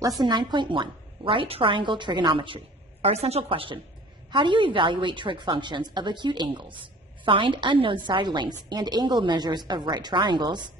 Lesson 9.1, Right Triangle Trigonometry. Our essential question, how do you evaluate trig functions of acute angles? Find unknown side lengths and angle measures of right triangles,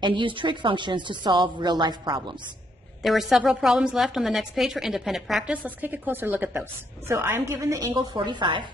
and use trig functions to solve real-life problems. There were several problems left on the next page for independent practice. Let's take a closer look at those. So I'm given the angle 45.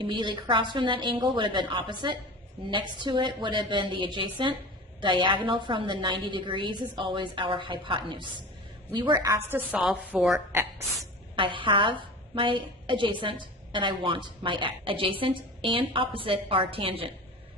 Immediately across from that angle would have been opposite. Next to it would have been the adjacent. Diagonal from the 90 degrees is always our hypotenuse. We were asked to solve for x. I have my adjacent and I want my x. Adjacent and opposite are tangent.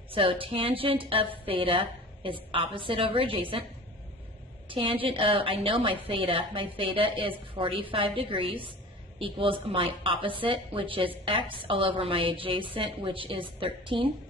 So tangent of theta is opposite over adjacent. Tangent of, I know my theta is 45 degrees equals my opposite, which is x, all over my adjacent, which is 13.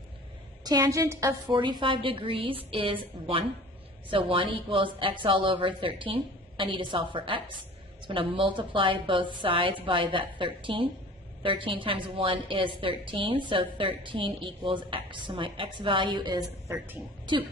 Tangent of 45 degrees is 1. So 1 equals x all over 13. I need to solve for x. So I'm going to multiply both sides by that 13. 13 times 1 is 13, so 13 equals x. So my x value is 13. 2.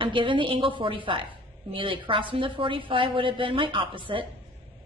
I'm given the angle 45. Immediately across from the 45 would have been my opposite.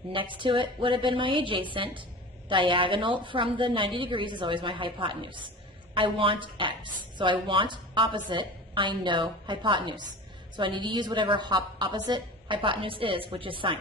Next to it would have been my adjacent. Diagonal from the 90 degrees is always my hypotenuse. I want x, so I want opposite. I know hypotenuse. So I need to use whatever opposite hypotenuse is, which is sine.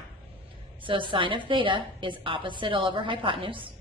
So sine of theta is opposite all over hypotenuse.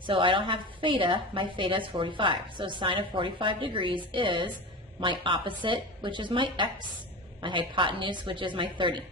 So I don't have theta, my theta is 45. So sine of 45 degrees is my opposite, which is my x, my hypotenuse, which is my 30.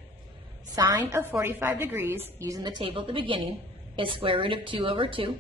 Sine of 45 degrees, using the table at the beginning, is square root of 2 over 2.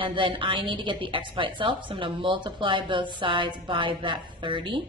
And then I need to get the x by itself, so I'm going to multiply both sides by that 30.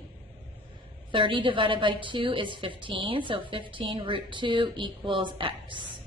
30 divided by 2 is 15, so 15 root 2 equals x.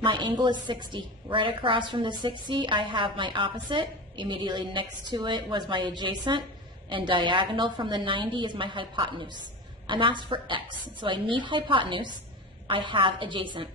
My angle is 60. Right across from the 60, I have my opposite. Immediately next to it was my adjacent, and diagonal from the 90 is my hypotenuse. I'm asked for x, so I need hypotenuse. I have adjacent.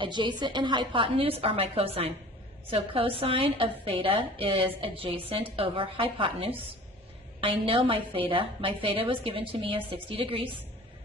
Adjacent and hypotenuse are my cosine. So cosine of theta is adjacent over hypotenuse. I know my theta. My theta was given to me as 60 degrees.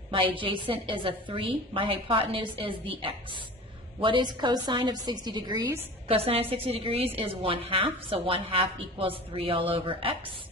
My adjacent is a 3. My hypotenuse is the x. What is cosine of 60 degrees? Cosine of 60 degrees is 1/2. So 1/2 equals 3 all over x.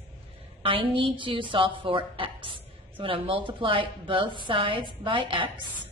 I need to solve for x. So I'm going to multiply both sides by x.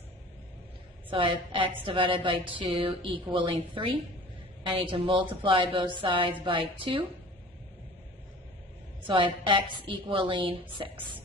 So I have x divided by 2 equaling 3. I need to multiply both sides by 2. So I have x equaling 6.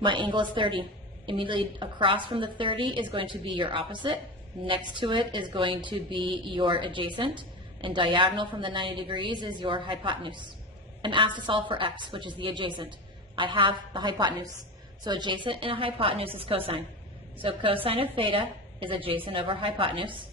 My angle is 30. Immediately across from the 30 is going to be your opposite. Next to it is going to be your adjacent. And diagonal from the 90 degrees is your hypotenuse. I'm asked to solve for x, which is the adjacent. I have the hypotenuse. So adjacent and a hypotenuse is cosine. So cosine of theta is adjacent over hypotenuse.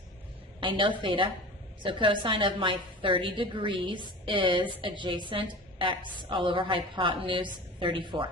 I know theta. So cosine of my 30 degrees is adjacent x all over hypotenuse 34.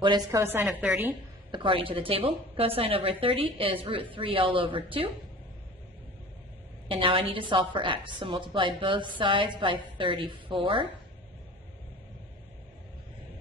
What is cosine of 30? According to the table, cosine over 30 is root 3 all over 2. And now I need to solve for x. So multiply both sides by 34.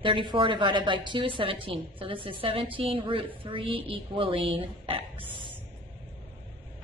34 divided by 2 is 17. So this is 17 root 3 equaling x.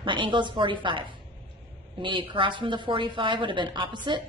My angle is 45. Immediately across from the 45 would have been opposite.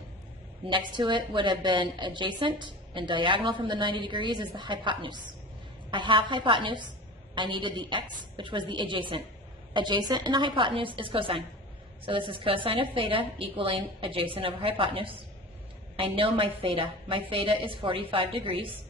Next to it would have been adjacent. And diagonal from the 90 degrees is the hypotenuse. I have hypotenuse. I needed the x, which was the adjacent. Adjacent and the hypotenuse is cosine. So this is cosine of theta equaling adjacent over hypotenuse. I know my theta. My theta is 45 degrees.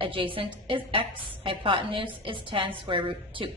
Adjacent is x. Hypotenuse is 10 square root 2.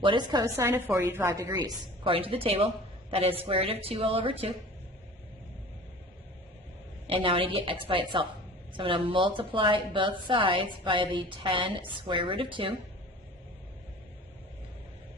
What is cosine of 45 degrees? According to the table, that is square root of 2 all over 2. And now I need to get x by itself. So I'm going to multiply both sides by the 10 square root of 2.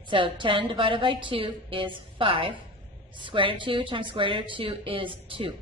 So 10 divided by 2 is 5. Square root of 2 times square root of 2 is 2.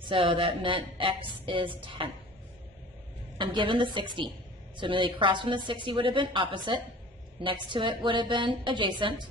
So that meant x is 10. I'm given the 60. So immediately across from the 60 would have been opposite. Next to it would have been adjacent.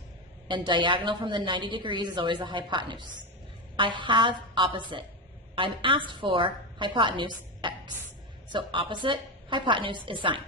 And diagonal from the 90 degrees is always the hypotenuse. I have opposite. I'm asked for hypotenuse x. So opposite hypotenuse is sine.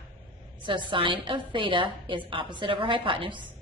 So sine of theta is opposite over hypotenuse.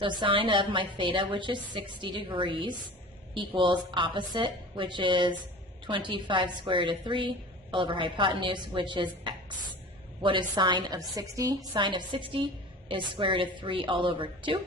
So sine of my theta, which is 60 degrees, equals opposite, which is 25 square root of 3, all over hypotenuse, which is x. What is sine of 60? Sine of 60 is square root of 3 all over 2.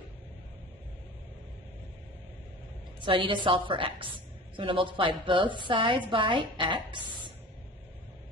So I need to solve for x. So I'm going to multiply both sides by x.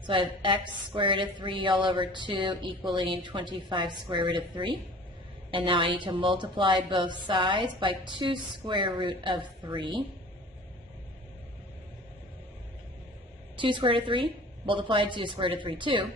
So I have x square root of 3 all over 2 equaling 25 square root of 3. And now I need to multiply both sides by 2 square root of 3. 2 square root of 3 multiplied to square root of 3, 2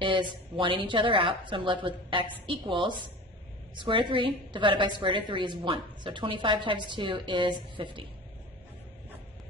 is 1 in each other out. So I'm left with x equals square root of 3 divided by square root of 3 is 1. So 25 times 2 is 50.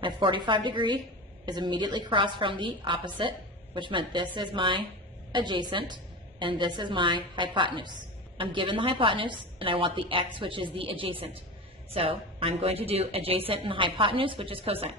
My 45 degree is immediately across from the opposite, which meant this is my adjacent and this is my hypotenuse. I'm given the hypotenuse and I want the x, which is the adjacent. So I'm going to do adjacent and hypotenuse, which is cosine.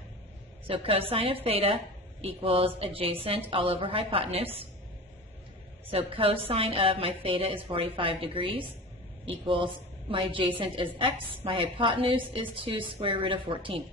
So cosine of theta equals adjacent all over hypotenuse. So cosine of my theta is 45 degrees equals my adjacent is x, my hypotenuse is 2 square root of 14.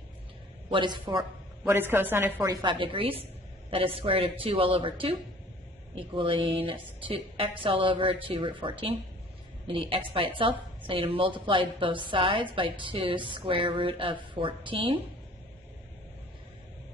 What is cosine of 45 degrees? That is square root of 2 all over 2, equaling x all over 2 root 14. I need x by itself, so I need to multiply both sides by 2 square root of 14.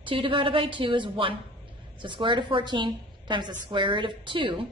2 divided by 2 is 1. So square root of 14 times the square root of 2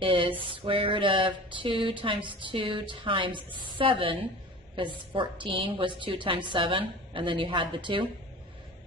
is square root of 2 times 2 times 7, because 14 was 2 times 7, and then you had the 2.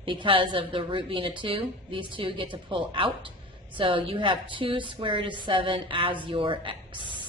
Because of the root being a 2, these two get to pull out. So you have 2 square root of 7 as your x.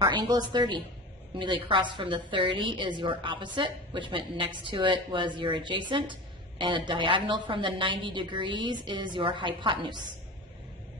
Our angle is 30. Immediately across from the 30 is your opposite, which meant next to it was your adjacent. And a diagonal from the 90 degrees is your hypotenuse.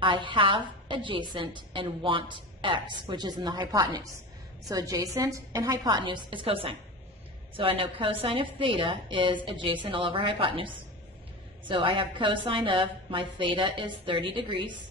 I have adjacent and want x, which is in the hypotenuse. So adjacent and hypotenuse is cosine. So I know cosine of theta is adjacent all over hypotenuse. So I have cosine of my theta is 30 degrees,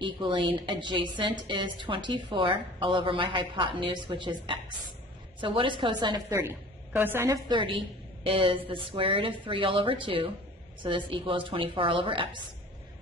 equaling adjacent is 24 all over my hypotenuse, which is x. So what is cosine of 30? Cosine of 30 is the square root of 3 all over 2, so this equals 24 all over x.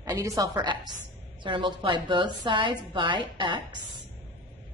I need to solve for x. So I'm going to multiply both sides by x.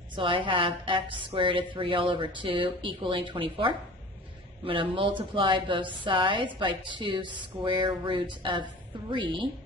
So I have x square root of 3 all over 2 equaling 24. I'm going to multiply both sides by 2 square root of 3.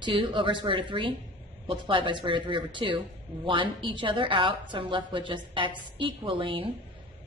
2 over square root of 3 multiplied by square root of 3 over 2. 1 each other out, so I'm left with just x equaling.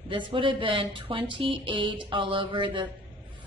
This would have been 28 all over the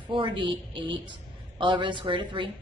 48 all over the square root of 3.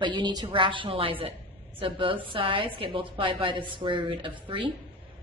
But you need to rationalize it. So both sides get multiplied by the square root of 3.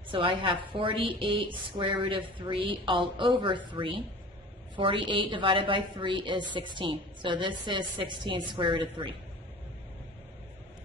So I have 48 square root of 3 all over 3. 48 divided by 3 is 16. So this is 16 square root of 3.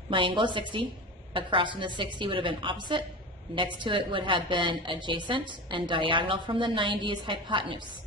My angle is 60. Across from the 60 would have been opposite. Next to it would have been adjacent. And diagonal from the 90 is hypotenuse.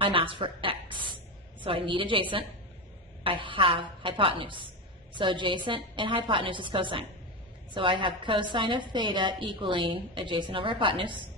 I'm asked for x. So I need adjacent. I have hypotenuse. So adjacent and hypotenuse is cosine. So I have cosine of theta equaling adjacent over hypotenuse.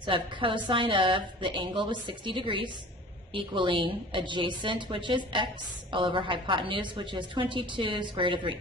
So I have cosine of the angle was 60 degrees equaling adjacent, which is x, all over hypotenuse, which is 22 square root of 3.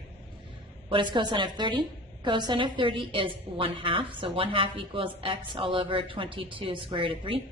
What is cosine of 30? Cosine of 30 is 1/2. So 1/2 equals x all over 22 square root of 3.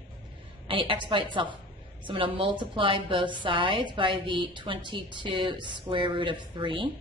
I need x by itself. So I'm going to multiply both sides by the 22 square root of 3.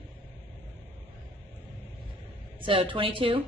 So 22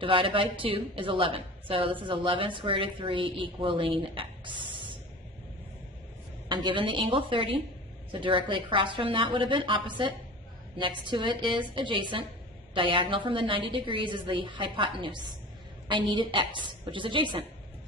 divided by 2 is 11. So this is 11 square root of 3 equaling x. I'm given the angle 30. So directly across from that would have been opposite. Next to it is adjacent. Diagonal from the 90 degrees is the hypotenuse. I needed x, which is adjacent.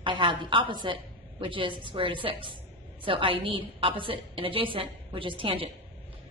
I have the opposite, which is square root of 6. So I need opposite and adjacent, which is tangent.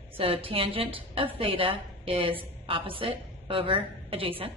So tangent of theta is opposite over adjacent.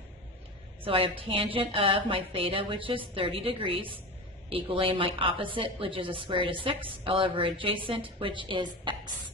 So I have tangent of my theta, which is 30 degrees, equaling my opposite, which is a square root of 6, all over adjacent, which is x.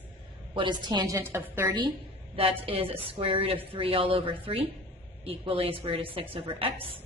What is tangent of 30? That is a square root of 3 all over 3, equaling square root of 6 over x.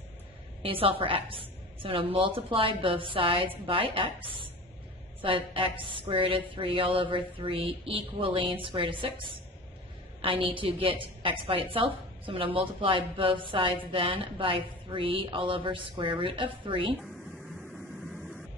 I need to solve for x. So I'm going to multiply both sides by x. So I have x square root of 3 all over 3 equaling square root of 6. I need to get x by itself. So I'm going to multiply both sides then by 3 all over square root of 3.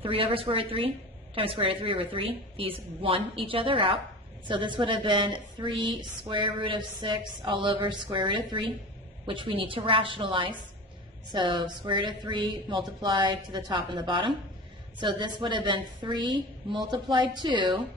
3 over square root of 3 times square root of 3 over 3. These 1 each other out. So this would have been 3 square root of 6 all over square root of 3, which we need to rationalize. So square root of 3 multiplied to the top and the bottom. So this would have been 3 multiplied 2.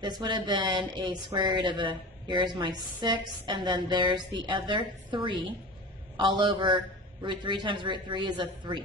This would have been a square root of here's my 6, and then there's the other 3. All over root 3 times root 3 is a 3.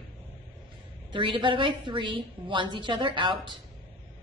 3 divided by 3, 1's each other out.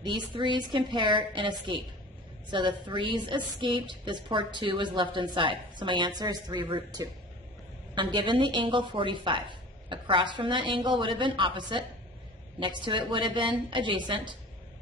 These 3's compare and escape. So the 3's escaped, this poor 2 is left inside. So my answer is 3 root 2. I'm given the angle 45. Across from that angle would have been opposite. Next to it would have been adjacent.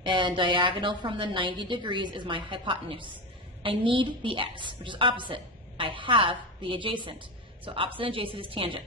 And diagonal from the 90 degrees is my hypotenuse. I need the x, which is opposite. I have the adjacent. So opposite and adjacent is tangent.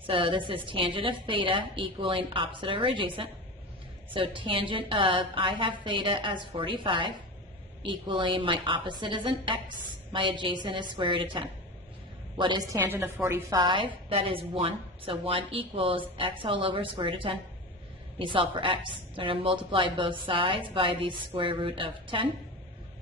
So this is tangent of theta equaling opposite over adjacent. So tangent of, I have theta as 45, equaling my opposite is an x, my adjacent is square root of 10. What is tangent of 45? That is 1. So 1 equals x all over square root of 10. You solve for x. So I'm going to multiply both sides by the square root of 10.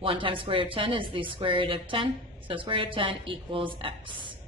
1 times square root of 10 is the square root of 10. So square root of 10 equals x.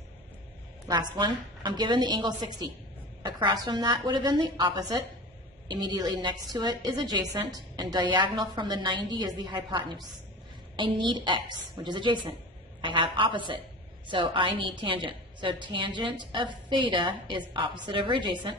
Last one. I'm given the angle 60. Across from that would have been the opposite. Immediately next to it is adjacent, and diagonal from the 90 is the hypotenuse. I need x, which is adjacent. I have opposite, so I need tangent. So tangent of theta is opposite over adjacent.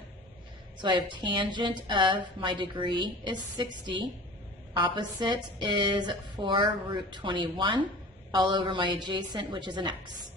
So I have tangent of my degree is 60. Opposite is 4 root 21 all over my adjacent, which is an x.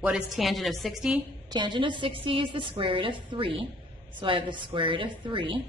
What is tangent of 60? Tangent of 60 is the square root of 3. So I have the square root of 3.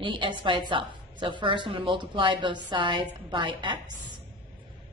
I need x by itself. So first I'm going to multiply both sides by x.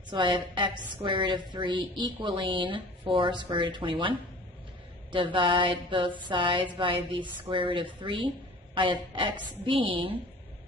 So I have x square root of 3 equaling 4 square root of 21. Divide both sides by the square root of 3. I have x being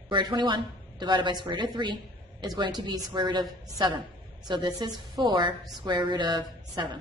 square root of 21 divided by square root of 3 is going to be square root of 7. So this is 4 square root of 7.